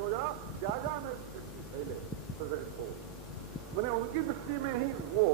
सोया त्याजा में दृष्टि फैले प्रकट हो। मैंने उनकी दृष्टि में ही वो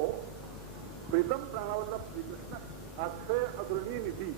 प्रीतम प्राणवल्लभ श्री कृष्ण अक्षय अग्रणी निधि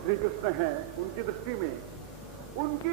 श्री कृष्ण है। उनकी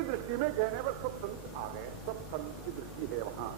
दृष्टि में कहने पर सब संत आ गए, सब संत की दृष्टि है वहां।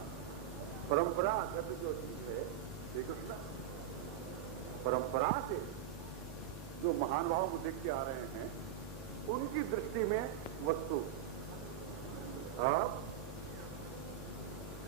परंपरागत जो चीज है श्री कृष्ण, परंपरा से जो महान भाव को देख के आ रहे हैं उनकी दृष्टि में वस्तु, अब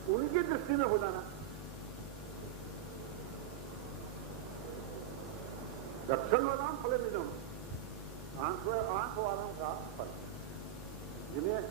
उनकी दृष्टि में हो जाना। दक्षिण वालाम फले मिलम, आंख वालों का फल, जिन्हें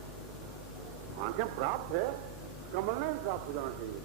आंखें प्राप्त है कमल में प्राप्त हो जाना चाहिए।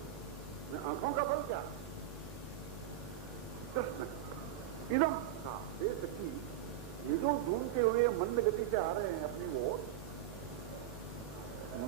आंखों का फल क्या? कृष्ण इदम था सखी, ये जो ढूंढते हुए मंद गति से आ रहे हैं अपनी ओर,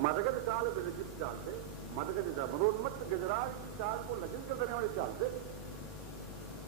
मदगज चाल विलजित चाल से, मदगज मदोन्मत्त गजराज की चाल को लगित कर देने वाली चाल से,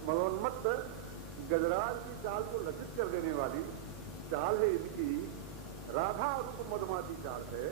मदोन्मत्त गजराज की चाल को लगित कर देने वाली चाल है इनकी, राधा रूप मधुमाती चाल है।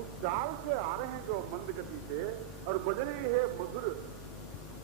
उस चाल से आ रहे हैं जो मंद गति से, और बज रही है मधुर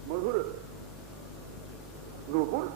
मधुर नूपुर।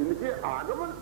इनके आगमन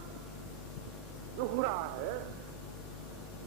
जो हो रहा है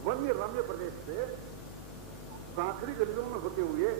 वन्य रम्य प्रदेश से सांकड़ी गलियों में होते हुए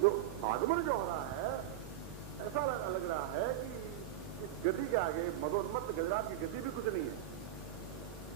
जो आगमन जो हो रहा है, ऐसा लग रहा है कि इस गति के आगे मदोन्मत्त गजराज की गति भी कुछ नहीं है।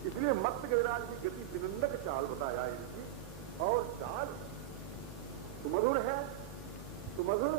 इसलिए मत्त गजराज की गति विनंदक चाल बताया इनकी, और चाल सुमधुर है, सुमधुर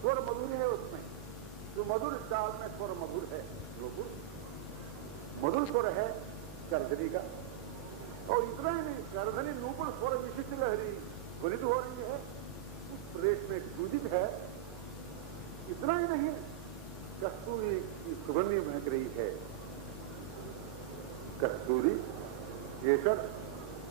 स्वर मधुर है उसमें, सुमधुर चाल में स्वर मधुर है, मधुर स्वर है करधनी का। और इतना ही नहीं, करधनी नूपुर स्वर विशिष्ट लहरी ध्वनित हो रही है, उस प्रदेश में गूंजित है। इतना ही नहीं, कस्तूरी की सुगंधी महक रही है। कस्तूरी, केसर,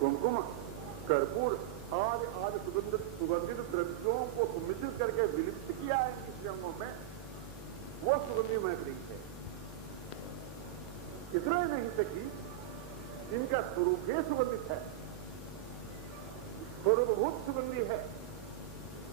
कुमकुम, कर्पूर आदि सुगंधित द्रव्यों को सुमिश्रित करके विलिप्त किया है इस रंगों में, वो सुगंधी महक रही है। इतना ही नहीं सकी, इनका स्वरूप ही सुगंधित है, स्वरूपभूत सुगंधी है।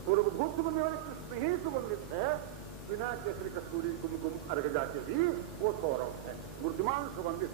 स्वरूपभूत सुगंधी वाले कृष्ण ही सुगंधित है, बिना केसरी कस्तूरी कुमकुम अर्घ जाके भी वो सौरभ है, मूर्तिमान सुगंधित,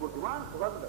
मूर्तिमान सुगंध।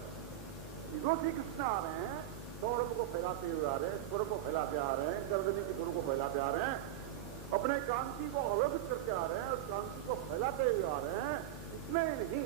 जो श्री कृष्ण आ रहे हैं, सौरभ को फैलाते हुए आ रहे हैं, स्वर को फैलाते आ रहे हैं, गर्दनी के स्वर को फैलाते आ रहे हैं, अपने कांति को अवगत करके आ रहे हैं, उस कांति को फैलाते हुए आ रहे हैं। इतने ही नहीं,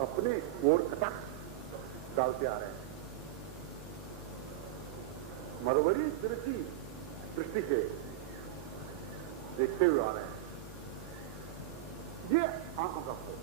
अपनी ओर कटक डालते आ रहे हैं। मरवरी दृष्टि दृष्टि से देखते हुए आ रहे हैं। ये आंखों का फल।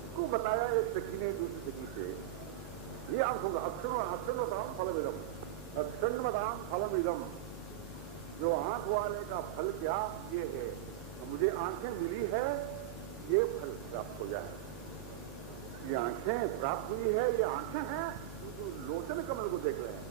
इसको बताया एक सखी ने दूसरी सखी से, ये आंखों का अक्षण्वताम फलमिदम, अक्षण्वताम फलमिदम, जो आंख वाले का फल क्या ये है, तो मुझे आंखें मिली है, ये फल प्राप्त हो जाए। ये आंखें प्राप्त हुई है, ये आंखें हैं जो लोचन कमल को देख रहे हैं,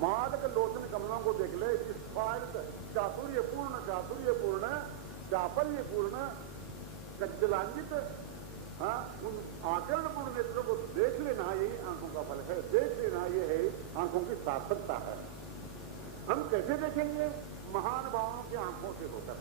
मादक लोचन कमलों को देख ले, चातुर्यपूर्ण चापल्यपूर्ण कज्जलांजित, उन आकरणपूर्ण नेत्रों को देख लेना यही आंखों का फल है, देख लेना ये है आंखों की सार्थकता है। हम कैसे देखेंगे? महान भावों की आंखों से होकर,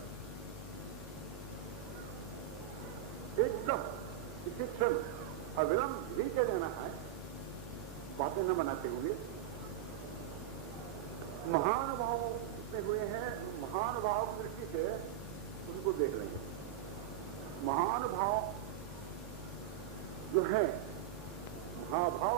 एकदम इसी क्षण अविलंब ही कह देना है, बातें न बनाते हुए। महान भाव जितने हुए हैं, महान भाव की दृष्टि से उनको देख लेंगे। महान भाव जो है, महाभाव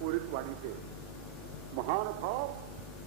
पूरित वाणी से, महान भाव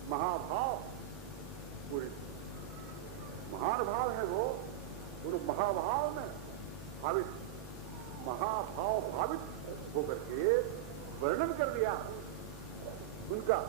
महाभाव पूरित, महान भाव है वो, उन महाभाव में भावित, महाभाव भावित होकर के वर्णन कर दिया, उनका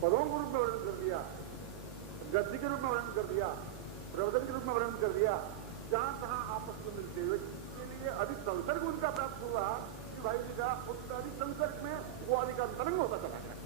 पदों के रूप में वर्णन कर दिया, गद्य के रूप में वर्णन कर दिया, प्रवचन के रूप में वर्णन कर दिया, जहां तहां आपस में मिलते हुए, इसके लिए अधिक संसर्ग उनका प्राप्त हुआ कि भाई जी का उसका अधिक संसर्ग में वो अधिक अंतरंग होता चला गया।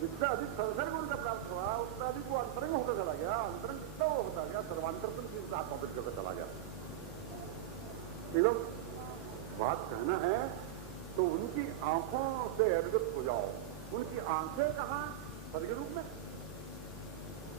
जितना अधिक संसर्ग उनका प्राप्त हुआ, उसका आदि को अंतरंग होकर चला गया, अंतरंग कितना वो होता गया, सर्वांतरतम की आत्मा पेट करके चला गया। एवं बात कहना है तो उनकी आंखों से अवगत हो जाओ। उनकी आंखें कहां? पद के रूप में।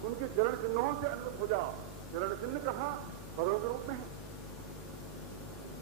उनके चरण चिन्हों से अनुभव हो जाओ। चरण चिन्ह कहां? पदों के रूप में है।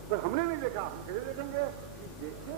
तो हमने नहीं देखा, हम कैसे देखेंगे? देखे,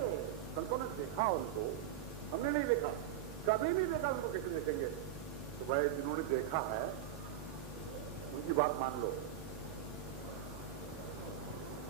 संतों ने देखा उनको, हमने नहीं देखा, कभी नहीं देखा, उनको कैसे देखेंगे? तो भाई जिन्होंने देखा है उनकी बात मान लो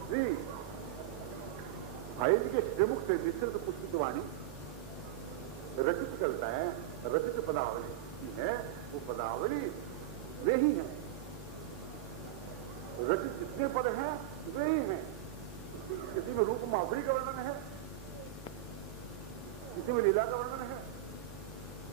जी। भाई जी के श्रीमुख से निश्चित पुष्पित वाणी रचित करता है, रचित पदावली की है, वो पदावली वे ही है। रचित जितने पद हैं वे ही हैं। किसी में रूप माधुरी का वर्णन है, किसी में लीला का वर्णन है,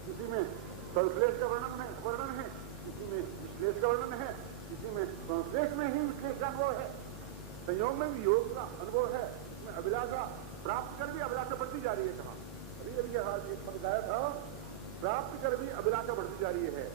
किसी में संश्लेष का वर्णन है, किसी में विश्लेष का वर्णन है, किसी में संश्लेष में ही विश्लेष का अनुभव है, संयोग में भी योग का अनुभव है। इसमें अभिलाषा प्राप्त कर भी अभिलाषा बढ़ती जा रही है। कहा अभी अभी एक पद गाया था, प्राप्त कर भी अभिलाषा बढ़ती जा रही है।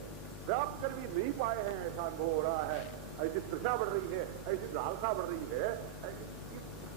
प्राप्त कर भी नहीं पाए हैं ऐसा अनुभव हो रहा है, ऐसी तृषा बढ़ रही है, ऐसी लालसा बढ़ रही है, ऐसी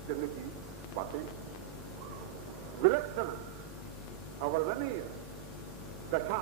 जन्म की बातें विलक्षण अवर्णनीय दशा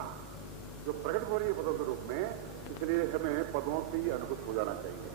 जो प्रकट हो रही है पदों के रूप में। इसलिए हमें पदों से ही अनुभूत हो जाना चाहिए।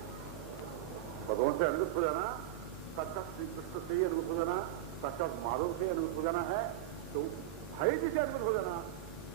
पदों से अनुभूत हो जाना, साक्षात श्री कृष्ण से ही अनुभूत हो जाना, साक्षात माधव से अनुभूत हो जाना है। तो भाई जी से अनुभूत हो जाना,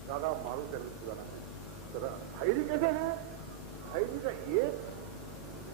राधा माधव से अनुभूत हो जाना है। तो भाई जी कैसे हैं? भाई जी का एक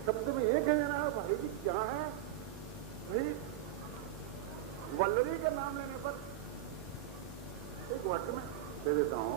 शब्द में एक है ना, भाई जी क्या है? भाई वल्लरी का नाम लेने पर एक वाक्य में दे देता हूं,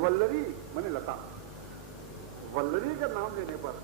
वल्लरी माने लता, वल्लरी का नाम लेने पर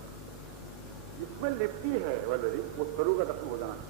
जिसमें लिपटी है वल्लरी, वो तरु का दर्शन हो जाना है।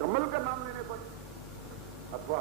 कमल का नाम लेने पर अथवा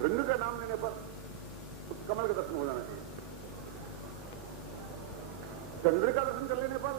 भृंग का नाम लेने पर उस कमल का दर्शन हो जाना चाहिए। चंद्र का दर्शन कर लेने पर,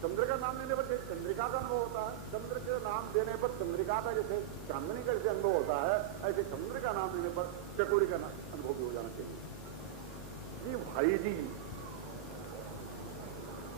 चंद्र का नाम लेने पर जैसे चंद्रिका का अनुभव होता है, चंद्र के नाम देने पर चंद्रिका का जैसे चांदनी का जैसे अनुभव होता है, ऐसे चंद्र का नाम लेने पर चकोरी का अनुभव भी हो जाना चाहिए। ये भाई जी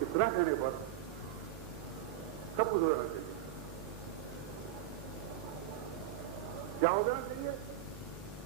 इतना कहने पर सब कुछ हो जाना चाहिए। क्या हो जाना चाहिए?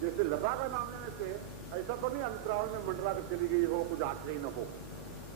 जैसे लता का नाम लेने से ऐसा तो नहीं अंतराल में मंडला कर चली गई हो, कुछ आखिरी न हो।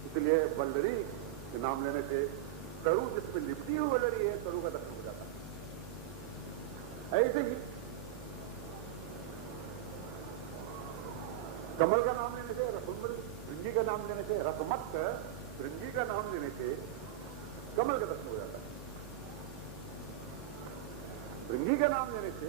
इसलिए वल्लरी के नाम लेने से तरु जिसमें लिपटी हुई वल्लरी है, तरु का दर्शन हो जाता है। ऐसे ही कमल का नाम लेने से, रसुंदर भृंगी का नाम लेने से, रसमत भृंगी का नाम लेने से कमल का दर्शन हो जाता है। भृंगी का नाम लेने से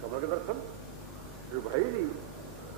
कमल का दर्शन। जो भाई जी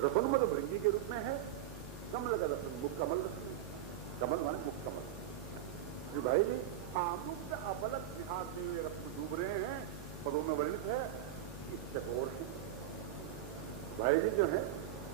रसोन्मत भृंगी के रूप में है, कमल का दर्शन मुख कमल दर्शन है। कमल माने मुख कमल। जो भाई जी आमुक्त अपलक निहार से रत्न डूब रहे हैं, पदों में वर्णित है कि चकोर है। भाई जी जो है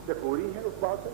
चकोरी है उस बात से,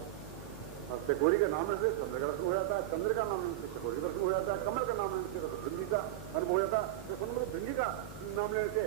और चकोरी के नाम से चंद्र का दर्शन हो जाता है, चंद्र का नाम से चकोरी दर्शन हो जाता है, कमल का नाम लेने से भृंगी का अनुभव हो जाता है, रसोन्मत भृंगी का नाम लेने से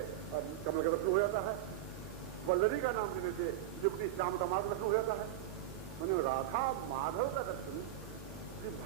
कमल का दर्शन हो जाता है, वल्लरी का नाम लेने से युक्ति श्याम का मार्ग दर्शन हो जाता है। मैंने राधा माधव का दर्शन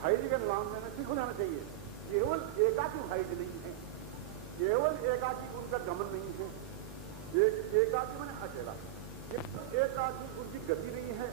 भाई जी का नाम लेने से हो जाना चाहिए। केवल एकाकी भाई जी नहीं है, केवल एकाकी उनका गमन नहीं है, एकाकी मैंने अकेला, एकाकी उनकी गति नहीं है,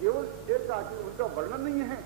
केवल एकाकी उनका वर्णन नहीं है,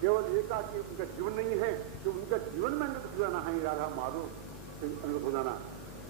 केवल एकाकी उनका जीवन नहीं है। तो उनका जीवन में अंगत हो जाना है, राधा माधव से अंगत हो जाना,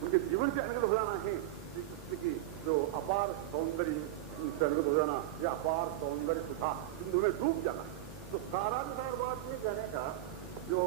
उनके जीवन से अंगत हो जाना है। श्री कृष्ण की जो अपार सौंदर्य से अंगत हो जाना, या अपार सौंदर्य सुधा सिंधु में डूब जाना। तो सारा सारा बात ये कहने का जो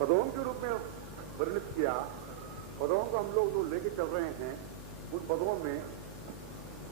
पदों के रूप में वर्णित किया, पदों को हम लोग जो लेके चल रहे हैं, उन पदों में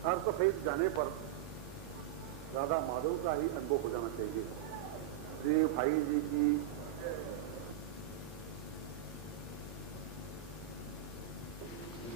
अर्थ सहित जाने पर राधा माधव का ही अनुभव हो जाना चाहिए। श्री भाई जी की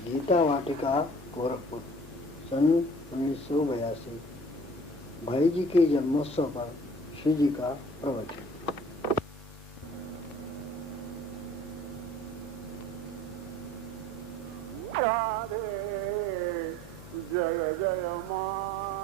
गीता वाटिका गोरखपुर सन 1982। भाई जी के जन्मोत्सव पर श्री जी का प्रवचन। राधे जय जय मां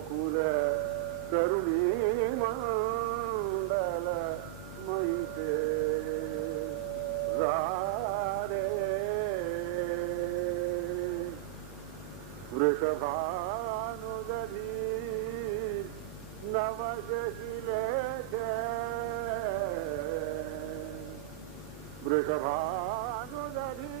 वृषभानुदधी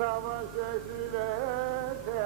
नवशशिलेखे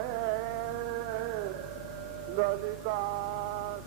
ललिता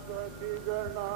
सखिगणा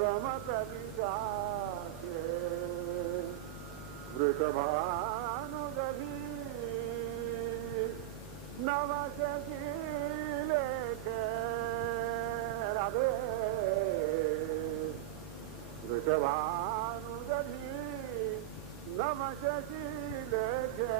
रमत विशाखे वृषभानुदधी नवशशिलेखे राधे वृषभानुदधी नवशशिलेखे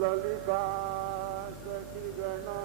ललिता सखिगणा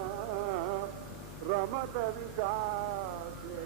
रमत विशाखे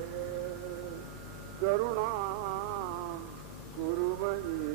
करुणा कुरु मयि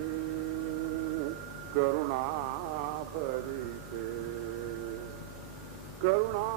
करुणाभरिते करुणा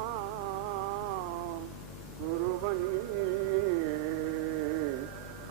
कुरु मयि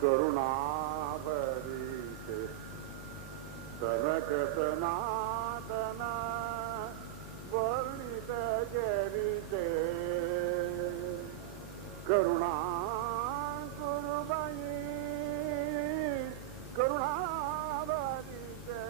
करुणाभरिते सनक सनातन वर्णित चरिते करुणा कुरु मयि करुणाभरिते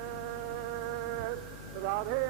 राधे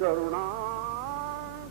करुणा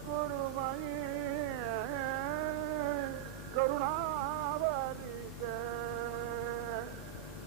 कुरु मयि करुणाभरिते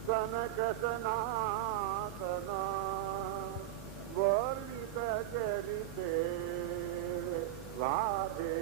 सनक सनातन वर्णित चरिते राधे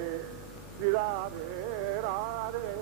श्री राधे राधे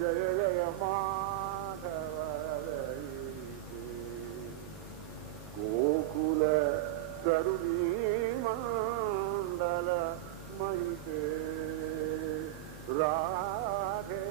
जय जय माधव गोकुल तरुणी मंडल महिते राधे।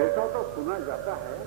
ऐसा तो सुना जाता है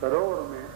सरोवर में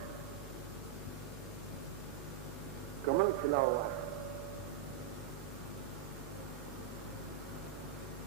कमल खिला हुआ है,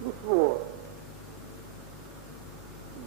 उसको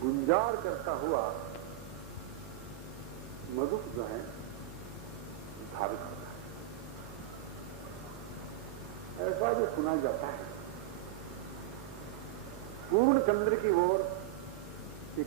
गुंजार करता हुआ मधुक जो है धावित होता है, ऐसा भी सुना जाता है। पूर्ण चंद्र की ओर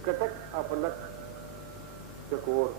कटक अपलक चकोर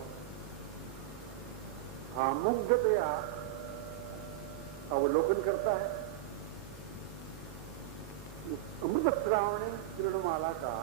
मुग्धतया अवलोकन करता है। अमृत श्रावणी किरणमाला का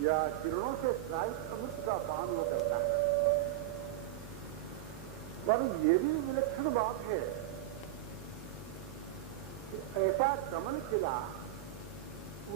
या किरणों से श्रावित अमृत का पान वो करता है। पर यह भी विलक्षण बात है कि ऐसा कमल खिला,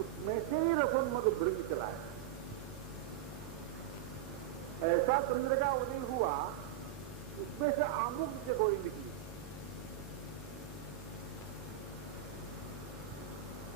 उसमें से ही रसोन्मद भृंग चला है। ऐसा चंद्र का उदय हुआ, उसमें से आमुक चकोरी निकली।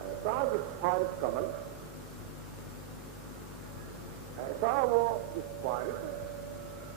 ऐसा विस्फारित कमल, ऐसा वो विस्फारित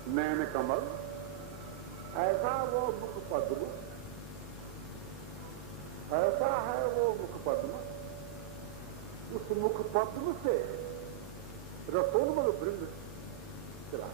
नयन कमल, ऐसा वो मुख पद्म, ऐसा है वो मुख पद्म। उस मुख पद्म से रसोन्मद भृंग चला।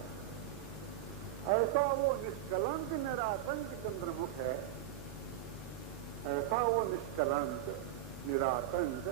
ऐसा वो निष्कलंक निरातंक चंद्रमुख है, ऐसा वो निष्कलंक निरातंक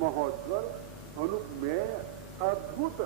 महोज्वल अनुपमेय अद्भुत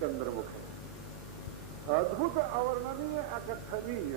चंद्रमुख है। अद्भुत अवर्णनीय अकथनीय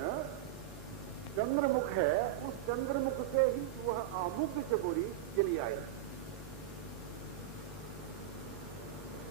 चंद्रमुख है। उस चंद्रमुख से ही वह आमुख चकोरी चली आई।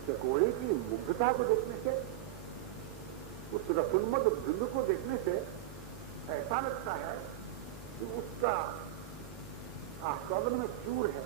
चकोरी की मुग्धता को देखने से, उस रसोन्मद भृंग को देखने से ऐसा लगता है कि उसका आस्वादन में चूर है।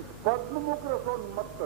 उस पद्ममुख रसोन्मत्त,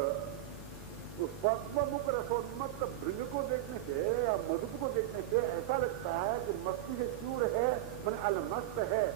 उस पद्ममुख रसोन्मत्त भृंग को देखने से या मधुप को देखने से ऐसा लगता है कि मस्ती से चूर है, मन अलमस्त है,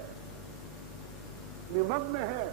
निमग्न है,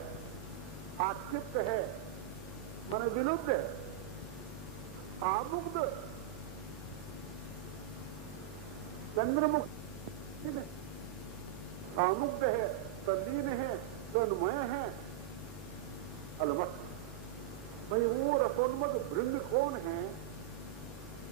आक्षिप्त है, मन विलुप्त है, आमुग्ध चंद्रमुख आमुग्ध है, तल्लीन है, तन्मय है, अलमस्त। भाई वो रसो सोनमद भृंग कौन है,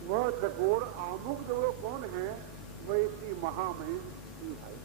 वह चकोर आमुक्त वो कौन है, वह इसी महामहिम की भाई।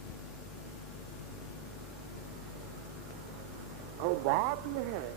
और बात यह है,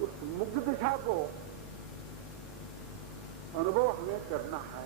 उस मुग्ध दिशा को अनुभव हमें करना है।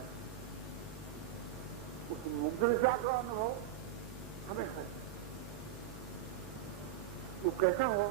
उस मुग्ध दिशा का अनुभव हमें हो। वो कैसा हो?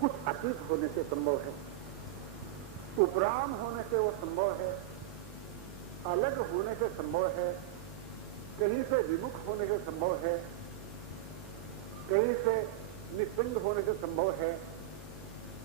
कुछ अतीत होने से संभव है, उपराम होने से वो संभव है, अलग होने से संभव है, कहीं से विमुख होने से संभव है, कहीं से निस्संग होने से संभव है।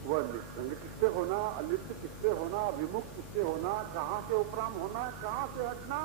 वह निस्संग किससे होना, अलिप्त किससे होना, विमुख किससे होना, कहां से उपराम होना, कहां से हटना,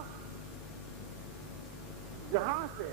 जहां से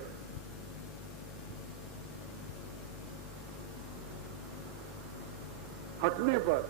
हटने पर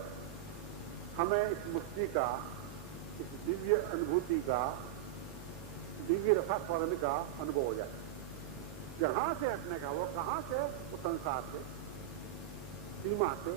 हमें इस मुक्ति का, इस दिव्य अनुभूति का, दिव्य रसास्वादन का अनुभव हो जाए। जहां से हटने का, वो कहां से? वो संसार से, सीमा से,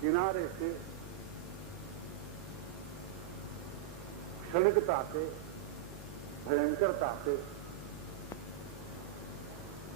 किनारे से, क्षणिकता से, भयंकरता से,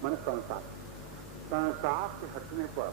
मन संसार से हटने पर,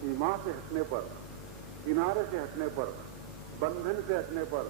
सीमा से हटने पर, किनारे से हटने पर, बंधन से हटने पर,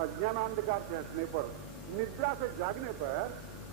अज्ञानांधकार से हटने पर, निद्रा से जागने पर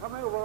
हमें वह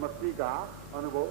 मस्ती का अनुभव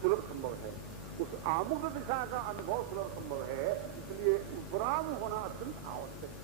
सुलभ संभव है। उस आमुक्त दिशा का अनुभव सुलभ संभव है, इसलिए उपराम होना अत्यंत आवश्यक है।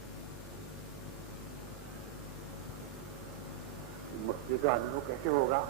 मस्ती का अनुभव कैसे होगा?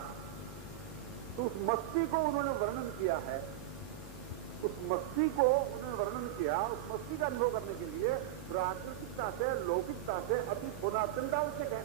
तो उस मस्ती को उन्होंने वर्णन किया है। उस मस्ती को उन्होंने वर्णन किया, उस मस्ती का अनुभव करने के लिए प्राकृतिकता से, लौकिकता से अतीत होना अत्यंत आवश्यक है।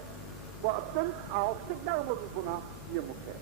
वो अत्यंत आवश्यकता को महसूस होना ये मुख्य है।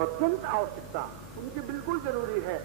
अत्यंत आवश्यकता उनकी बिल्कुल जरूरी है,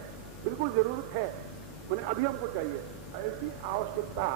बिल्कुल जरूरत है, मैंने अभी हमको चाहिए। ऐसी आवश्यकता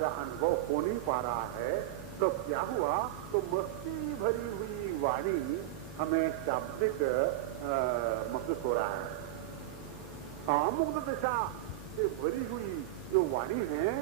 का अनुभव हो नहीं पा रहा है, तो क्या हुआ? तो मस्ती भरी हुई वाणी हमें शाब्दिक महसूस हो रहा है। आमुक्त दिशा से भरी हुई जो वाणी है,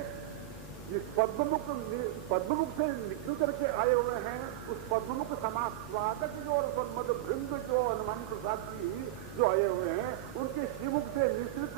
जिस पद्ममुख से निकल करके आए हुए हैं, उस पद्ममुख समास्वादक जो और मद भृंग जो हनुमान प्रसाद जी जो आए हुए हैं, उनके श्रीमुख से निश्चित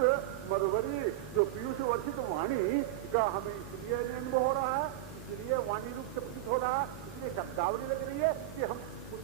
मधुवरी जो पीयूष वर्षित वाणी का हमें इसलिए अनुभव हो रहा है, इसलिए वाणी रूप से प्रतीत हो रहा है, इसलिए शब्दावली लग रही है कि हम कुछ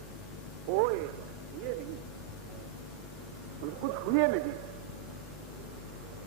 होए ये नहीं, कुछ हुए नहीं,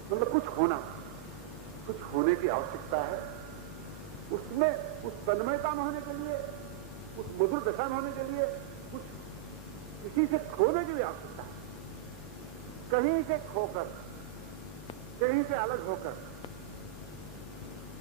मतलब कुछ होना, कुछ होने की आवश्यकता है। उसमें उस तन्मयता में होने के लिए, उस मधुर दशा में होने के लिए कुछ किसी से खोने की भी आवश्यकता है। कहीं से खोकर, कहीं से अलग होकर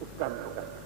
उसका अनुभव करना।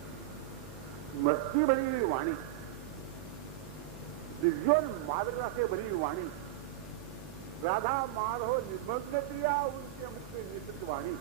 मस्ती भरी हुई वाणी, दिव्योन्मादकता से भरी हुई वाणी, राधा माधव निर्मग्न प्रिया उनके मुख से निश्चित वाणी,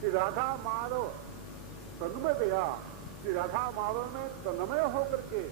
कि राधा माधव तन्मय गया, कि राधा माधव में तन्मय होकर के,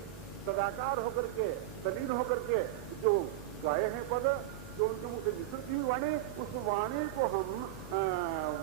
सदाकार होकर के, तलीन होकर के जो गाये हैं पद, जो उनके मुख से निश्चित हुई वाणी, उस वाणी को हम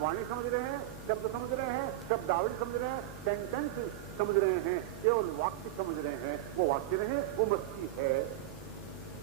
वाणी समझ रहे हैं, शब्द समझ रहे हैं, शब्दावली समझ रहे हैं, सेंटेंस समझ रहे हैं, केवल वाक्य समझ रहे हैं। वो वाक्य नहीं, वो मस्ती है।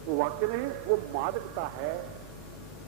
वो वाक्य नहीं, वो मादकता है।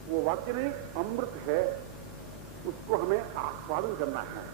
वो वाक्य नहीं, अमृत है। उसको हमें आस्वादन करना है।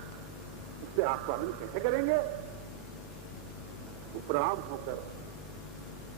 उससे आस्वादन कैसे करेंगे? उपराम होकर,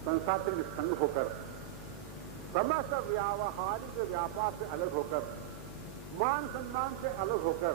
संसार से निस्संग होकर, समस्त व्यावहारिक व्यापार से अलग होकर, मान सम्मान से अलग होकर,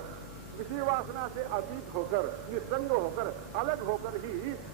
विषय वासना से अतीत होकर, निस्संग होकर, अलग होकर ही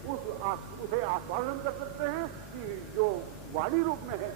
उसे आस्वादन कर सकते हैं कि जो वाणी रूप में है,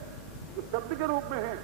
जो शब्द के रूप में है,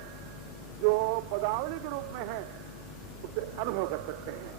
जो पदावली के रूप में है, उसे अनुभव कर सकते हैं।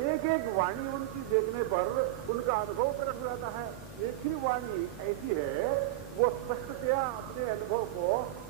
एक एक वाणी उनकी देखने पर उनका अनुभव प्रकट हो जाता है। एक ही वाणी ऐसी है, वो स्पष्टतया अपने अनुभव को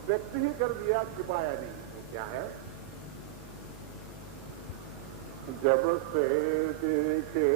व्यक्त ही कर दिया, छिपाया नहीं। वो क्या है? जब से देखे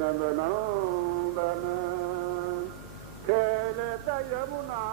नंदनंदन खेलत यमुना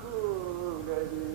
दूरी,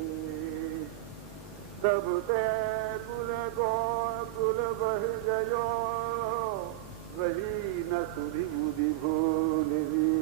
तब ते कुल को कुल बह गयो, वही न सुधी बुद्धि भूलवी।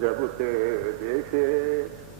जब ते देखे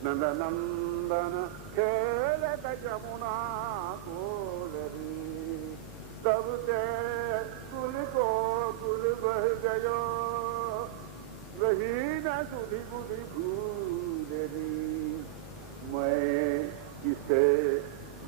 नंदनंदन खेलत जमुना कोलरी, तब ते कुल को कुल बह गयो, वही न सुधी बुद्धि भूलवी। मैं किसे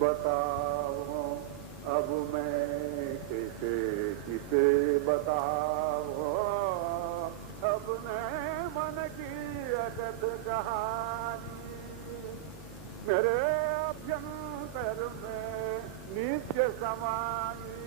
बताऊं अब, मैं कैसे किसे बताऊं अपने मन की अकथ कहानी। मेरे अभ्यंतर में नित्य समानी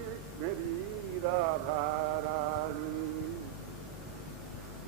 मेरी राधा रानी।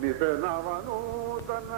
नित नवनूतन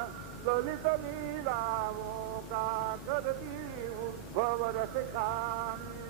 ललित लीलाओं का करती उद्भव रस खानी।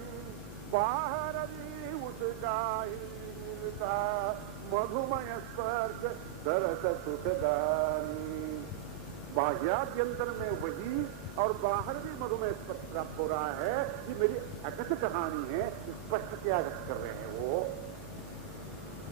बाहर भी उसका ही मिलता मधुमय स्पर्श सरस सुखदानी। बाह्याभ्यंतर में वही और बाहर भी मधुमय स्पर्श प्राप्त हो रहा है। ये मेरी अकथ कहानी है, स्पष्ट क्या व्यक्त कर रहे हैं वो।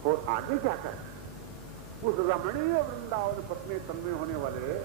और आगे क्या कर, उस रमणीय वृंदावन पत्नी तन्मय होने वाले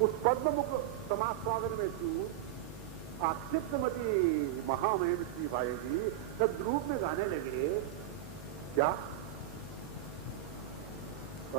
उस पद्ममुख समास्वादन में तू आक्षिप्तमती महामहिम श्री भाई जी सद्रूप में गाने लगे। क्या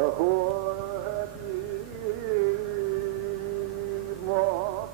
अहो हरि मो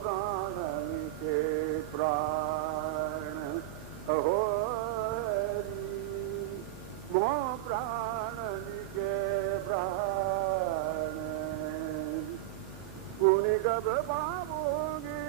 प्राण के प्राण, अहो हरि मो प्राण के प्राण। पुण्य कब पाओगे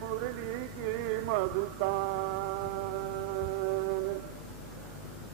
मुरली की मधुतान,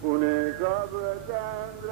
पुण्य कब चंद्र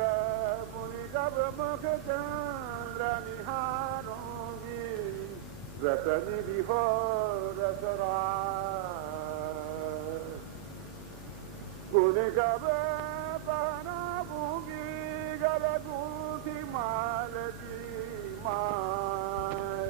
पुण्य कब मुख चंद्र निहारोगी। रस निधि हो रसरा, पुण्य कब पहनाऊंगी गलगूठी मालती माल।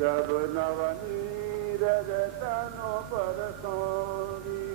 जब नवनीर तनो पर सोगी,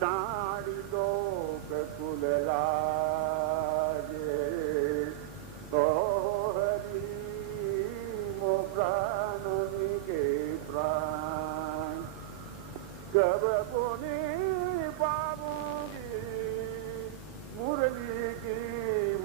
साड़ी लोक कुल लागे। ओ हरि मो प्राण के प्राण, कब पुण्य पाऊंगी मुरली की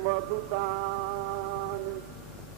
मधुतान।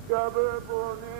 कब पुण्य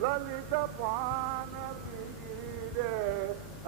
ललित पान पीरे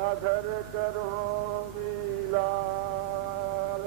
अधर करूंगी लाल।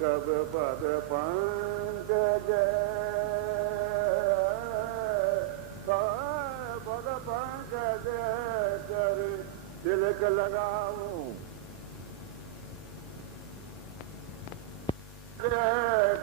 कब पद पंकज पद पंकज कर तिलक लगाऊं,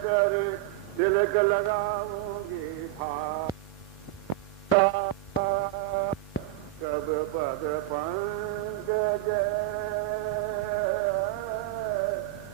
कर तिलक लगाऊंगी भाव। कब पद पंकज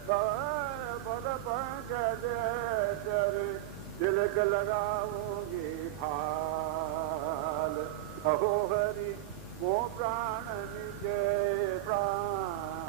पद पंकज कर तिलक लगाऊंगी भाल। अहो हरि मो प्राण के प्राण।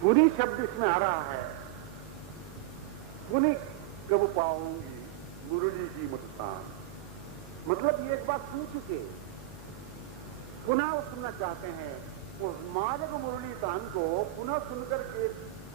पुनी शब्द इसमें आ रहा है। पुनी कब पाऊंगी मुरली की मधुतान, मतलब ये एक बात सुन चुके, पुनः वो सुनना चाहते हैं। उस मादक मुरली तान को पुनः सुनकर के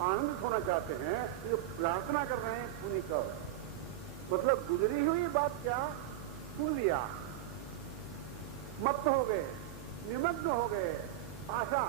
आनंदित होना चाहते हैं। ये प्रार्थना कर रहे हैं पुनी कब, मतलब गुजरी हुई बात क्या सुन लिया, मत्त हो गए, निमग्न हो गए, आशा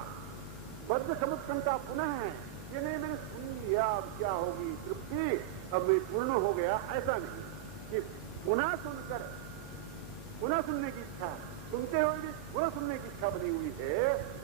बद्ध समुत्कंठा पुनः है ये नहीं मैंने सुन लिया अब क्या होगी तृप्ति, अब मैं पूर्ण हो गया, ऐसा नहीं कि पुनः सुनकर पुनः सुनने की इच्छा, सुनते हुए भी पुनः सुनने की इच्छा बनी हुई है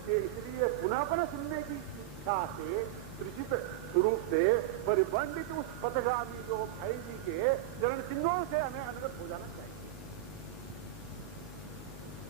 कि इसलिए पुनः पुनः सुनने की इच्छा से तृषित स्वरूप से परिबंधित उस पथगामी जो भाई जी के चरण चिन्हों से हमें अनगत हो जाना चाहिए।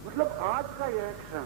मतलब आज का यह क्षण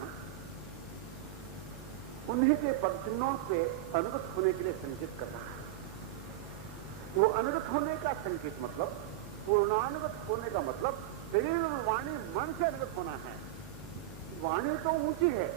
उन्हीं के पद चिन्हों से अनुगत होने के लिए संकेत कर रहा है। वो अनुगत होने का संकेत मतलब, पूर्णानुगत होने का मतलब शरीर और वाणी मन से अनुगत होना है। वाणी तो ऊंची है,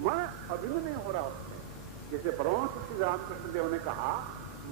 मन अभिन्न नहीं हो रहा उसमें। जैसे परमहंस श्री रामकृष्ण देव ने कहा,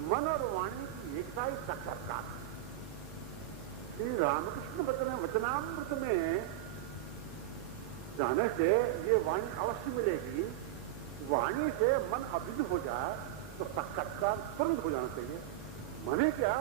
मन और वाणी की एकता ही साक्षात्कार है। श्री रामकृष्ण वचनामृत में जाने से ये वाणी अवश्य मिलेगी। वाणी से मन अभिन्न हो जाए तो साक्षात्कार तुरंत हो जाना चाहिए। मने क्या,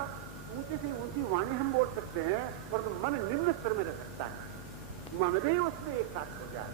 ऊंची से ऊंची वाणी हम बोल सकते हैं, पर मन निम्न स्तर में रह सकता है। मन भी उसमें एक साथ हो जाए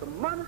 तो मन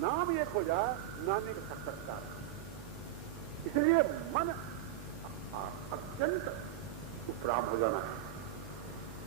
नाम एक हो जाए, नाम एक साक्षात्कार। इसलिए मन अत्यंत उपराम हो जाना है।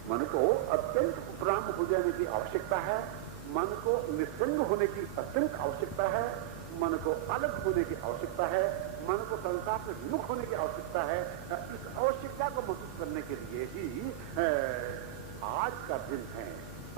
मन को अत्यंत उपराम हो जाने की आवश्यकता है। मन को निस्संग होने की अत्यंत आवश्यकता है। मन को अलग होने की आवश्यकता है। मन को संसार से विमुख होने की आवश्यकता है। इस आवश्यकता को महसूस करने के लिए ही आज का दिन है,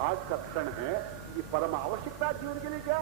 आज का क्षण है। ये परम आवश्यकता जीवन के लिए क्या?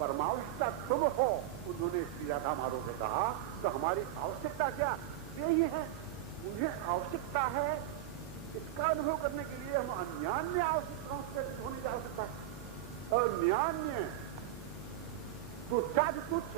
परमावश्यकता तुम हो, उन्होंने श्री राधा माधव से कहा। तो हमारी आवश्यकता क्या? यही है, उन्हें आवश्यकता है। इसका अनुभव करने के लिए हम अन्यान्य आवश्यकताओं से होने की आवश्यकता है। और अन्यान्य तुच्छादि तुच्छ,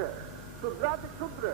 क्षुद्रादि क्षुद्र,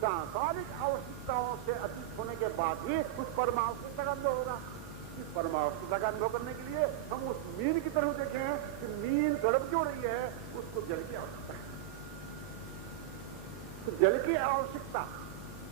सांसारिक आवश्यकताओं से अतीत होने के बाद ही उस परमावश्यकता का अनुभव होगा। इस परमावश्यकता का अनुभव करने के लिए हम उस मीन की तरफ देखें कि मीन तड़प क्यों रही है, उसको जल की आवश्यकता है। तो जल की आवश्यकता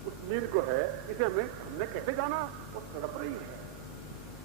उस मीन को है, इसे हमने कैसे जाना? वो तड़प रही है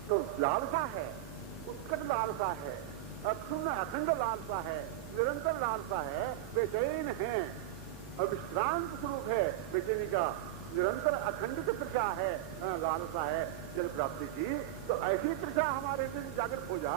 तो लालसा है, उत्कट लालसा है, अखंड लालसा है, निरंतर लालसा है, बेचैन है, अविश्रांत स्वरूप है बेचैनी का, निरंतर अखंडित तृषा है, लालसा है जल प्राप्ति की। तो ऐसी तृषा हमारे दिन जागृत हो जा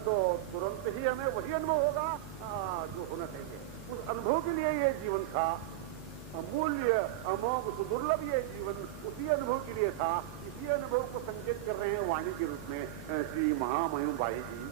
तो तुरंत ही हमें वही अनुभव होगा जो होना चाहिए। उस अनुभव के लिए ये जीवन था, अमूल्य अमोघ सुदुर्लभ ये जीवन उसी अनुभव के लिए था। इसी अनुभव को संकेत कर रहे हैं वाणी के रूप में श्री महामहिम बाई जी।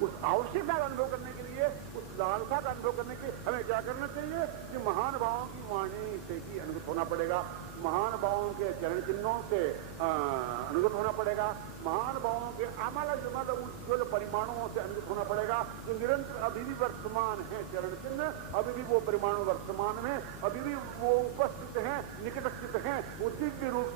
उस आवश्यकता का अनुभव करने के लिए, उस लालसा का अनुभव करने के लिए हमें क्या करना चाहिए? कि महान भावों की वाणी से ही अनुगत होना पड़ेगा, महान भावों के चरण चिन्हों से अनुगत होना पड़ेगा, महान भावों के आमालक उज्ज्वल परिमाणों से अनुगत होना पड़ेगा, जो निरंतर अभी भी वर्तमान है। चरण चिन्ह अभी भी वो परिमाणु वर्तमान में, अभी भी वो उपस्थित हैं, निकट स्थित हैं, वो दिव्य रूप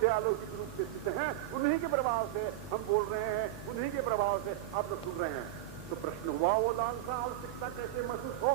से अलौकिक रूप से स्थित हैं। उन्हीं के प्रभाव से हम बोल रहे हैं, उन्हीं के प्रभाव से आप लोग सुन रहे हैं। तो प्रश्न हुआ, वो लालसा आवश्यकता कैसे महसूस हो,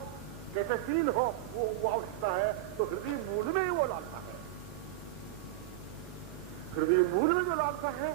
कैसे फील हो? वो आवश्यकता है तो हृदय मूल में ही वो लालसा है। हृदय मूल में जो लालसा है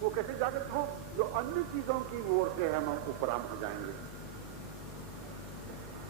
वो कैसे जागृत हो? जो अन्य चीजों की ओर से हम उपराम हो जाएंगे।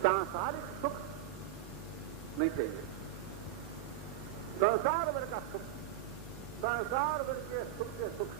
सांसारिक सुख नहीं चाहिए, संसार भर का सुख, संसार भर के सुख के सुख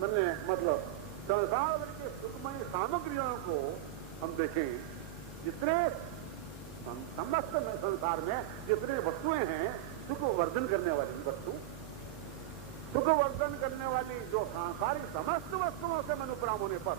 बनने मतलब संसार भर के सुखमय सामग्रियों को हम देखें। जितने समस्त संसार में जितने वस्तुएं हैं, सुख वर्धन करने वाली वस्तु, सुख वर्धन करने वाली जो सांसारिक समस्त वस्तुओं से मनुप्राम होने पर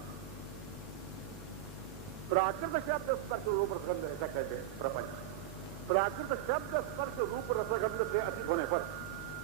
प्राकृत शब्द स्पर्श रूप रसगंध, ऐसा कहते हैं प्रपंच। प्राकृत शब्द स्पर्श रूप रसगंध से अधिक होने पर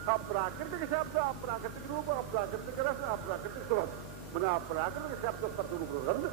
अप्राकृतिक शब्द, अप्राकृतिक रूप, अप्राकृतिक रस, अप्राकृतिक सुगंध, मैंने अप्राकृतिक शब्द स्पर्श रूप रसगंध,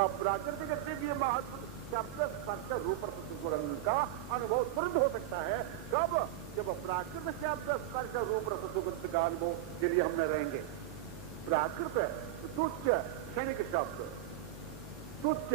अप्राकृतिक दिव्य महत्व शब्द स्पर्श रूप रसगंध का अनुभव तुरंत हो सकता है। कब? जब प्राकृत शब्द स्पर्श रूप रसगंध का अनुभव के लिए हम न रहेंगे। प्राकृत तुच्छ क्षणिक शब्द, तुच्छ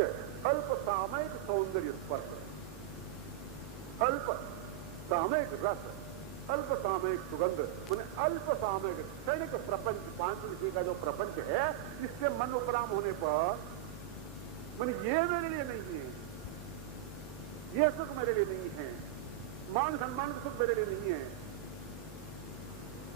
अल्प सामयिक सौंदर्य स्पर्श, अल्प सामयिक रस, अल्प सामयिक सुगंध, मैंने अल्प सामयिक क्षणिक प्रपंच, पांच विषय का जो प्रपंच है, इससे मन उपराम होने पर मैंने ये मेरे लिए नहीं है, ये सुख मेरे लिए नहीं है, मान सम्मान का सुख मेरे लिए नहीं है,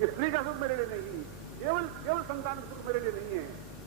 स्त्री का सुख मेरे लिए नहीं है, केवल संतान का सुख मेरे लिए नहीं है,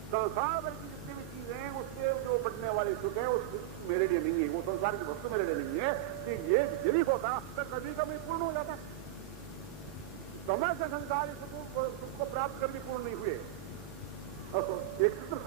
संसार भर की जितनी भी चीजें हैं उससे जो बढ़ने वाले सुख है, वो सुख मेरे लिए नहीं है, वो संसार की वस्तु मेरे लिए नहीं है। कि ये यदि होता तो कभी कभी पूर्ण हो जाता। समय से संसार सुख को प्राप्त करके पूर्ण नहीं हुए। एक छत्र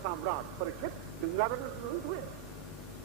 साम्राट परीक्षित गंगाधर में शुरू हुए।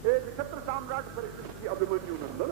एक छत्र साम्राट परीक्षित की अभिमन्यु नंदन,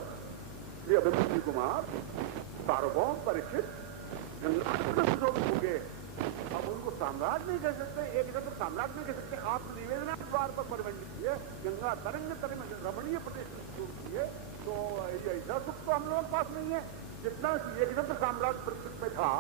श्री अभिमन्यु कुमार सार्वभौम परीक्षित गंगाधर में शुरू हो गए। अब उनको साम्राज्य नहीं कह सकते, एक शब्द साम्राज्य नहीं कह सकते। आत्मनिवेदना द्वार पर परिवंडित किए, गंगा तरंग तरंग रमणीय प्रदेश किए, तो ऐसा सुख तो हम लोगों के पास नहीं है जितना एक शब्द साम्राज्य परिषद में था।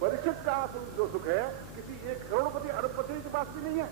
परिषद का जो सुख है किसी एक करोड़पति अरबपति के पास भी नहीं है।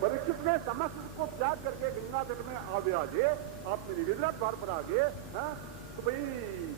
परीक्षित ने समस्त को त्याग करके गंगा तट में आगे आपने निवेदना द्वार पर आगे, तो भाई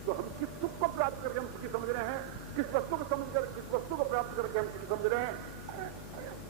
तो हम किस सुख को प्राप्त करके हम सुखी समझ रहे हैं, किस वस्तु को समझकर, किस वस्तु को प्राप्त करके हम सुखी समझ रहे हैं।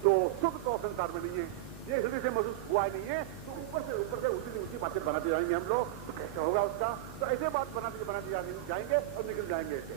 तो सुख तो संसार में नहीं है, ये हृदय से महसूस हुआ नहीं है। तो ऊपर से ऊंची बातें बनाते जाएंगे हम लोग, तो कैसे होगा उसका? तो ऐसे बात बनाते जाएंगे और निकल जाएंगे ऐसे।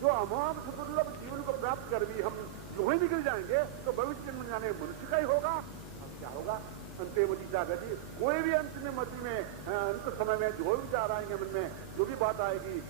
जो अमाम सुदुर्लभ जीवन को प्राप्त कर भी हम जो ही निकल जाएंगे तो भविष्य जन्म जाने मनुष्य का ही होगा। अब क्या होगा? अंतिमति जागति, कोई भी अंत में मति में अंत समय में जो भी विचार आएंगे मन में, जो भी बात आएगी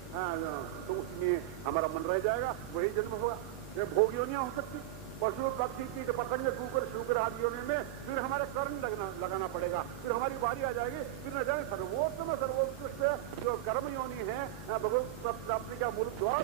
तो उसमें हमारा मन रह जाएगा, वही जन्म होगा। ये भोग योनियां हो सकती, पशु पक्षी कीट पतंग शुक्र आदि योनि में फिर हमारा कर्म लगाना पड़ेगा, फिर हमारी बारी आ जाएगी, फिर न जाए सर्वोत्तम सर्वोत्कृष्ट जो कर्म योनि है भगवत प्राप्ति का मूल द्वार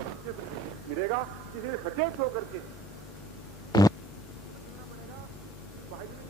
मिलेगा। किसी सचेत होकर के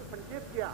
संकेत किया,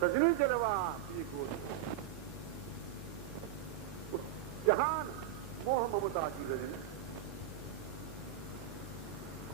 सजनी चलवा जहान मोह ममता की रजनी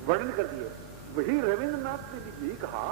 वर्णन कर दिए। वही रविन्द्रनाथ ने भी कहा,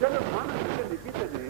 चल मन के लिखित ने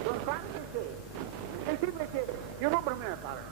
संसार देखे विदेशी देखे क्यों भ्रम है कारण।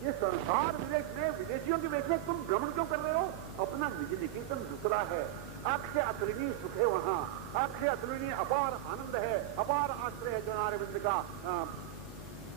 ये संसार विदेश में विदेशियों के देश में तुम भ्रमण क्यों कर रहे हो? अपना निज निकेतन दूसरा है, आंख से अतुलनीय सुख है वहां, आंख से अतुलनीय अपार आनंद है, अपार आश्रय है जनारविंद का,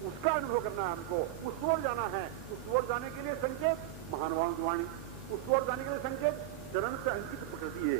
उसका अनुभव करना है हमको। उस ओर जाना है, उस ओर जाने के लिए संकेत महानुभाव की वाणी, उस ओर जाने के लिए संकेत चरण से अंकित प्रकृति है।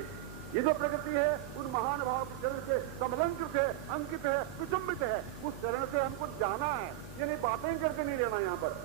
ये जो प्रकृति है उन महान भाव के चरण से समलंकृत है, अंकित है, विचुंबित है। उस चरण से हमको जाना है, ये नहीं बातें करके नहीं रहना, यहां पर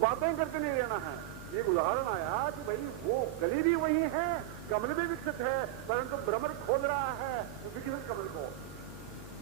बातें करके नहीं रहना है। एक उदाहरण आया कि भाई वो कली भी वही है, कमल भी विकसित है, परंतु भ्रमर खोज रहा है विकसित कमल को।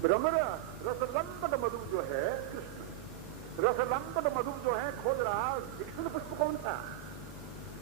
भ्रमर रसलंपट मधु जो है कृष्ण, रसलंपट मधु जो है खोज रहा, विकसित पुष्प कौन था?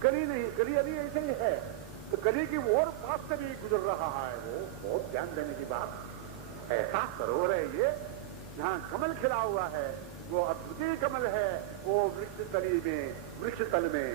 कली नहीं, कली अभी ऐसे ही है। तो कली की ओर पास से भी गुजर रहा है वो, बहुत ध्यान देने की बात। ऐसा सरोवर है ये जहां कमल खिला हुआ है, वो अद्वितीय कमल है, वो वृक्ष तली में, वृक्ष तल में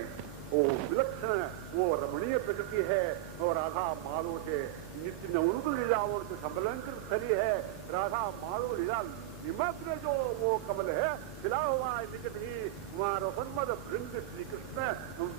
वो विलक्षण वो रमणीय प्रकृति है। और राधा माधव के नित्य नवरूप लीलाओं से संबलंकृत स्थली है। राधा माधव लीला निमग्न जो वो कमल है खिला हुआ है, निकट ही वहां रसन्मद भृंग श्री कृष्ण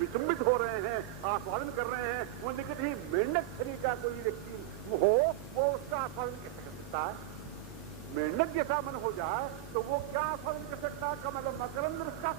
विचुंबित हो रहे हैं, आस्वादन कर रहे हैं। वो निकट ही मेंढक छली का कोई व्यक्ति हो, वो उसका आस्वादन कैसे कर सकता है? मेंढक जैसा मन हो जाए तो वो क्या आस्वादन कर सकता है? कमल मकरंद रस का,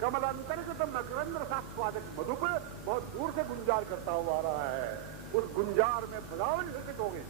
कमल अंतर्गत मकरंद रसास्वादक मधुप बहुत दूर से गुंजार करता हुआ आ रहा है। उस गुंजार में पदावली सचित होगी,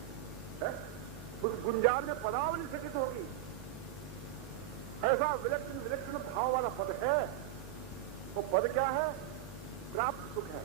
उस गुंजार में पदावली सचित होगी। ऐसा विलक्षण विलक्षण भाव वाला पद है। वो पद क्या है? प्राप्त सुख है।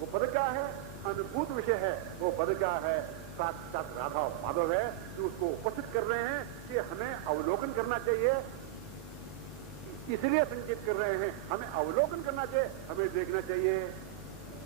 वो पद क्या है? अनुभूत विषय है। वो पद क्या है? साक्षात राधा माधव है, जो उसको उपस्थित कर रहे हैं कि हमें अवलोकन करना चाहिए। इसलिए संकेत कर रहे हैं, हमें अवलोकन करना चाहिए, हमें देखना चाहिए,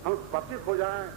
हम स्पर्शित हो जाएं।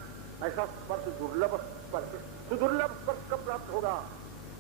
ऐसा स्पर्श दुर्लभ स्पर्श, सुदुर्लभ स्पर्श कब प्राप्त होगा?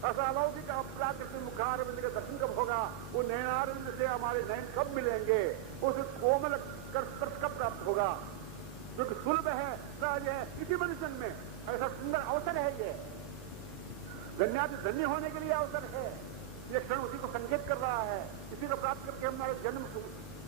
ऐसा अलौकिक अप्राकृतिक मुखारविंद का दर्शन कब होगा? वो नयनारविंद से हमारे नयन कब मिलेंगे? उस कोमल स्पर्श कब प्राप्त होगा? जो कि सुलभ है, सहज है, इसी मनुष्य में ऐसा सुंदर अवसर है। ये धन्यादि धन्य होने के लिए अवसर है। ये क्षण उसी को संकेत कर रहा है। इसी को प्राप्त करके हमारा जन्म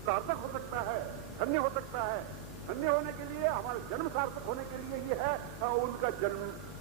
सार्थक हो सकता है, धन्य हो सकता है। धन्य होने के लिए, हमारा जन्म सार्थक होने के लिए ये है उनका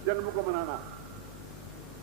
जन्म को मनाना।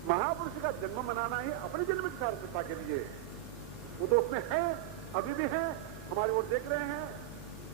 महापुरुष का जन्म मनाना ही अपने जन्म की सार्थकता के लिए। वो तो उसमें है, अभी भी है, हमारी ओर देख रहे हैं,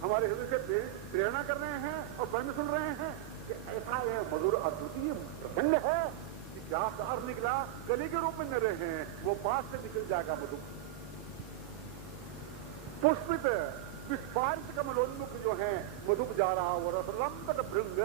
हमारे हृदय से प्रेरणा कर रहे हैं और स्वयं सुन रहे हैं कि ऐसा यह मधुर अद्वितीय प्रसंग है कि क्या सार निकला, कली के रूप में न रहे हैं, वो पास से निकल जाएगा मधु। पुष्पित विस्फारित कमलोन्मुख जो है मधुप जा रहा हो, रसलंपट भृंग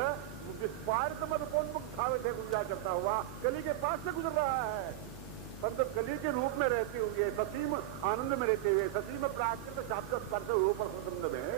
विस्फारित मधुपोन्मुख भाव से गुंजा करता हुआ कली के पास से गुजर रहा है। परंतु कली के रूप में रहते हुए, ससीम आनंद में रहते हुए, ससीम प्राकृत शास्त्र स्पर्श रूप संबंध में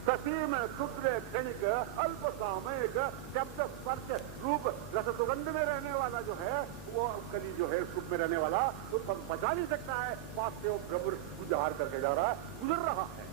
ससीम शुद्र क्षणिक अल्प सामयिक शब्द स्पर्श रूप रस सुगंध में रहने वाला जो है वो कली जो है सुख में रहने वाला तो बचा नहीं सकता है। पास से वो प्रभु गुजार करके जा रहा है, गुजर रहा है,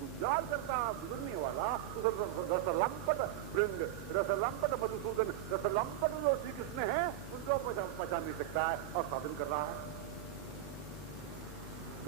गुजार करता गुजरने वाला रसलंपट वृंद, रसलंपट मधुसूदन, रसलंपट जो श्री कृष्ण है उनको पहचान नहीं सकता है और साधन कर रहा है,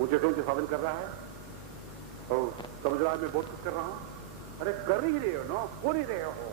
ऊंचे से ऊंचे साधन कर रहा है। और समझ रहा है मैं बहुत कुछ कर रहा हूं। अरे कर ही रहे हो ना, हो नहीं रहे हो।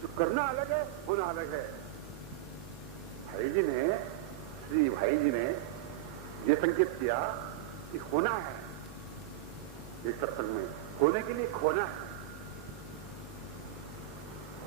जो करना अलग है, होना अलग है। भाई जी ने, श्री भाई जी ने ये संकेत किया कि होना है इस सत्संग में, होने के लिए खोना है।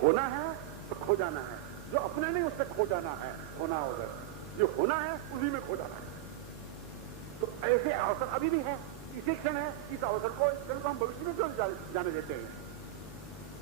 होना है तो खो जाना है, जो अपने नहीं उससे खो जाना है, होना उधर, जो होना है उसी में खो जाना है। तो ऐसे अवसर अभी भी है, इसी क्षण है, इस अवसर को हम भविष्य में क्यों जाने देते हैं।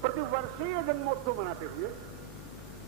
प्रतिवर्षीय जन्मोत्सव मनाते हुए,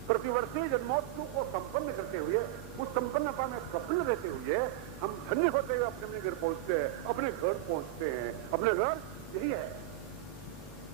प्रतिवर्षीय जन्मोत्सव को संपन्न करते हुए, उस संपन्नता में प्रफुल्ल रहते हुए हम धन्य होते हुए अपने घर पहुंचते हैं, अपने घर पहुंचते हैं। अपने घर यही है,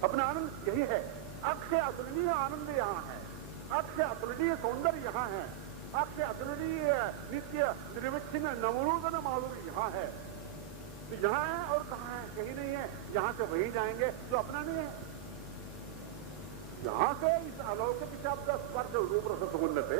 अपना आनंद यही है। अक्षय अतुलनीय आनंद यहां है, अक्षय अतुलनीय सौंदर्य यहां है, अक्षय अतुलनीय नित्य निर्विच्छिन्न नवनूतन माधुर्य यहां है। तो यहां है और कहां है, कहीं नहीं है। यहां से वहीं जाएंगे जो अपना नहीं है। यहां से इस अलौकिक शब्द स्पर्श रूप रस सुगंध से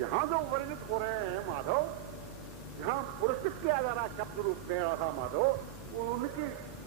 यहां जो वर्णित हो रहे हैं माधव, यहां पुरस्कृत किया जा रहा है शब्द रूप में राधा माधव,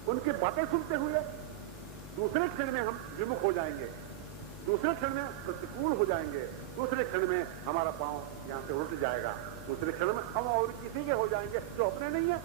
उनकी बातें सुनते हुए दूसरे क्षण में हम विमुख हो जाएंगे, दूसरे क्षण में प्रतिकूल हो जाएंगे, दूसरे क्षण में हमारा पांव यहां से उल्ट जाएगा, दूसरे क्षण में हम और किसी के हो जाएंगे जो अपने नहीं है।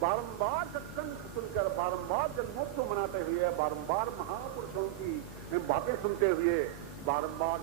बारंबार सत्संग सुनकर, बारंबार जन्मोत्सव मनाते हुए, बारंबार महापुरुषों की बातें सुनते हुए, बारंबार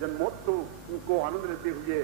जन्मोत्सव को आनंद लेते हुए,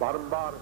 बारंबार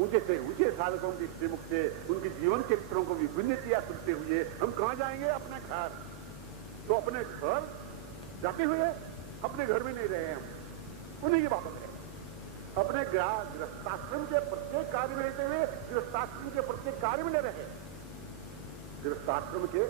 ऊंचे से ऊंचे साधकों के श्रीमुख से उनके जीवन चरित्रों को विभिन्नतियां सुनते हुए हम कहां जाएंगे, अपने घर। तो अपने घर जाते हुए अपने घर में नहीं रहे हम, उन्हीं की बात है। अपने गृहस्थाश्रम के प्रत्येक कार्य में रहते हुए गृहस्थाश्रम के प्रत्येक कार्य में ले रहे, गृहस्थाश्रम के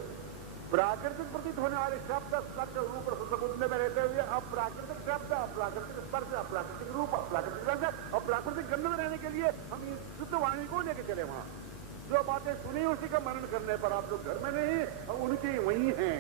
प्राकृतिक प्रतीत होने वाले शब्द स्पर्श रूप रसगुंध में रहते हुए अप्राकृतिक शब्द, अप्राकृतिक स्पर्श, अप्राकृतिक रूप, अप्राकृतिक रंग, अप्राकृतिक गंध में रहने के लिए हम इस शुद्ध वाणी को लेकर चले। वहां जो बातें सुनी उसी का मनन करने पर आप लोग घर में नहीं, उनकी वही हैं।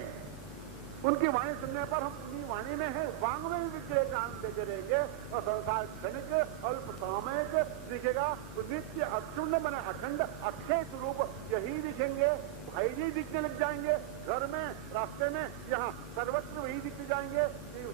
उनकी वाणी सुनने पर हम उनकी वाणी में है, वांग में विजय का आनंद देते रहेंगे और संसार क्षणिक अल्प सामयिक दिखेगा, नित्य अक्षुण्ण मन अखंड अक्षय स्वरूप यही दिखेंगे। भाई जी दिखने लग जाएंगे, घर में, रास्ते में, यहाँ सर्वत्र वही दिखते जाएंगे।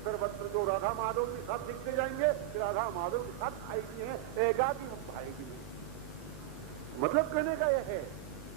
सर्वत्र जो राधा माधव के साथ दिखते जाएंगे, राधा माधव के साथ भाई जी है, एकाकी भाई जी है। मतलब कहने का यह है,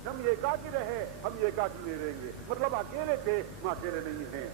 हम एकाकी रहे, हम एकाकी नहीं रहेंगे। मतलब अकेले थे, हम अकेले नहीं हैं।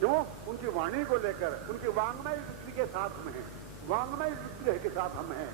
क्यों? उनकी वाणी को लेकर, उनकी वांग्मय वृत्ति के साथ में है, वांग्मय वृत्ति के साथ हम हैं।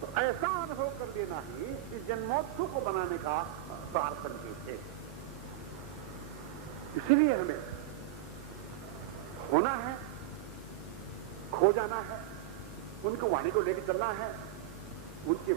तो ऐसा अनुभव कर लेना ही इस जन्मोत्सव को बनाने का सार संकेत है। इसीलिए हमें होना है, खो जाना है, उनकी वाणी को लेकर चलना है, उनके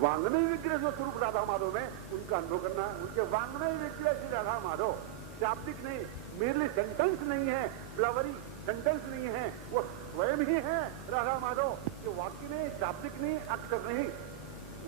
वांग्मय विग्रह जो स्वरूप राधा माधव में उनका अनुभव करना है। उनके वांग्मय विग्रह श्री राधा माधव शाब्दिक नहीं, मेरे सेंटेंस नहीं है, फ्लवरी सेंटेंस नहीं है, वो स्वयं ही है राधा माधव। जो वाक्य नहीं, शाब्दिक नहीं, अक्षर नहीं,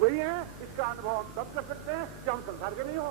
वही है। इसका अनुभव हम तब कर सकते हैं कि हम संसार के नहीं हो,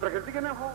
प्रकृति के नहीं हो।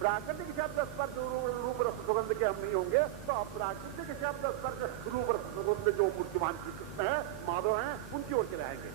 प्राकृतिक शब्द स्पर्श रूप रस सुगंध के हम नहीं होंगे, तो अप्राकृतिक शब्द स्पर्श रूप रस सुगंध जो मूर्तिमान श्री कृष्ण है, माधव है, उनकी ओर चले आएंगे।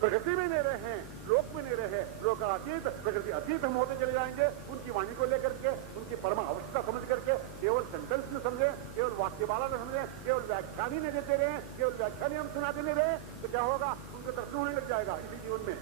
प्रकृति में नहीं रहे, लोक में नहीं रहे, लोक अतीत प्रकृति अतीत हम होते चले जाएंगे। उनकी वाणी को लेकर के, उनकी परम आवश्यकता समझ करके केवल सेंटेंस न समझे, केवल वाक्यमाला न समझे, केवल व्याख्यान ही नहीं देते रहे, केवल व्याख्यान ही हम सुनाते नहीं रहे, तो क्या होगा? उनका दर्शन होने लग जाएगा इसी जीवन में।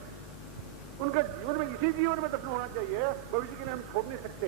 उनका जीवन में, इसी जीवन में दर्शन होना चाहिए, भविष्य के लिए हम छोड़ नहीं सकते।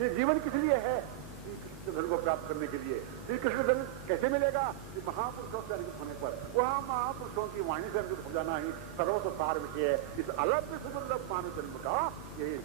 ये जीवन किस लिए है? श्री कृष्ण धन को प्राप्त करने के लिए। श्री कृष्ण धन कैसे मिलेगा? महापुरुषों से अंकित होने पर। वहां महापुरुषों की वाणी से अंकित हो जाना ही सर्वस्व सार विषय है। इस अलग सुदुर्लभ मानव जन्म का यही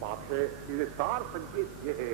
बात है। ये सार संकेत ये है,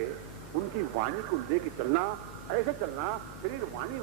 उनकी वाणी को लेके चलना, ऐसे चलना शरीर वाणी,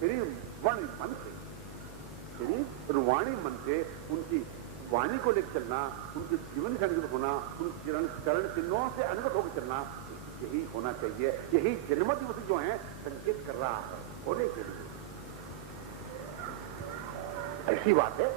शरीर वाणी मन से, शरीर वाणी मन से उनकी वाणी को लेकर चलना, उनके जीवन से अनुगत होना, उन चरण चिन्हों से अनुगत होकर चलना, यही होना चाहिए। यही जन्म दिवस जो है संकेत कर रहा है होने के लिए। ऐसी बात है।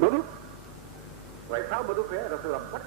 मधुप वैसा मधुप है रसरंपट,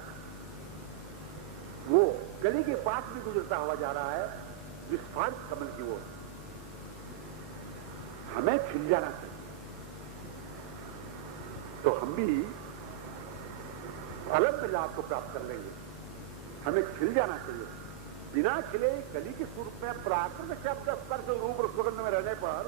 वो गली के पास भी गुजरता हुआ जा रहा है विस्फारित कमल की ओर। हमें खिल जाना चाहिए, तो हम भी अलग लाभ को प्राप्त कर लेंगे। हमें खिल जाना चाहिए। बिना खिले कली के स्वरूप में प्राकृतिक शब्द स्पर्श रूप और सुगंध में रहने पर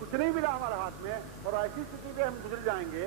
कुछ नहीं मिला हमारे हाथ में, और ऐसी स्थिति में हम गुजर जाएंगे।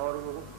और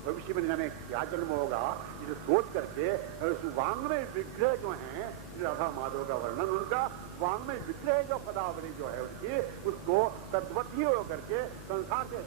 भविष्य में हमें क्या जन्म होगा, इसे सोच करके वांग्मय विग्रह जो है राधा माधव का वर्णन, उनका वांग्मय विग्रह जो पदावली जो है उनकी, उसको तद्वती होकर के संसार से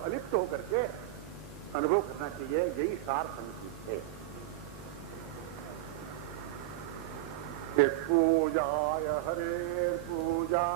अलिप्त होकर के अनुभव करना चाहिए। यही सार संगीत है। पूजाय हरे पूजा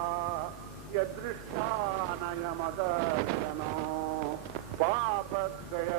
यदृष्टानयमदर्शनो पापक्षय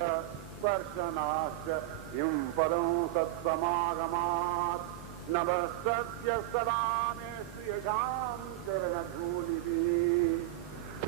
स्पर्शनाश्च इं परं सत्समागमात् नमस्तस्य सदा मे श्रियशां चरणधूलिभिः,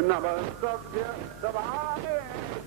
नमस्तस्य सदा मे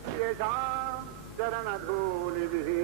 श्रियशां चरणधूलिभिः।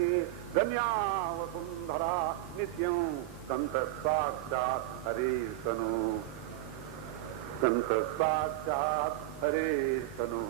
धन्या वसुंधरा नित्यं संत साक्षात् हरे सनु, संत साक्षात् हरे सनु।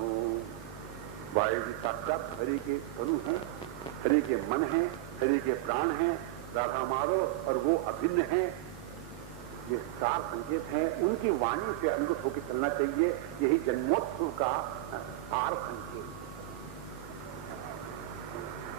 वायु जी साक्षात हरि के तनु हैं, हरि के मन हैं, हरि के प्राण हैं, राधा माधव, और वो अभिन्न हैं। ये सार संकेत हैं। उनकी वाणी से अनुगत होकर चलना चाहिए। यही जन्मोत्सव का सार संकेत।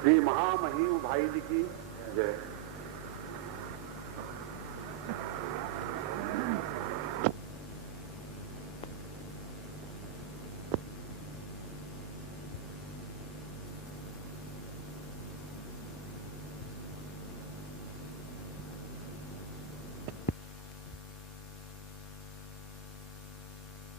श्री महामहिम भाई जी की जय।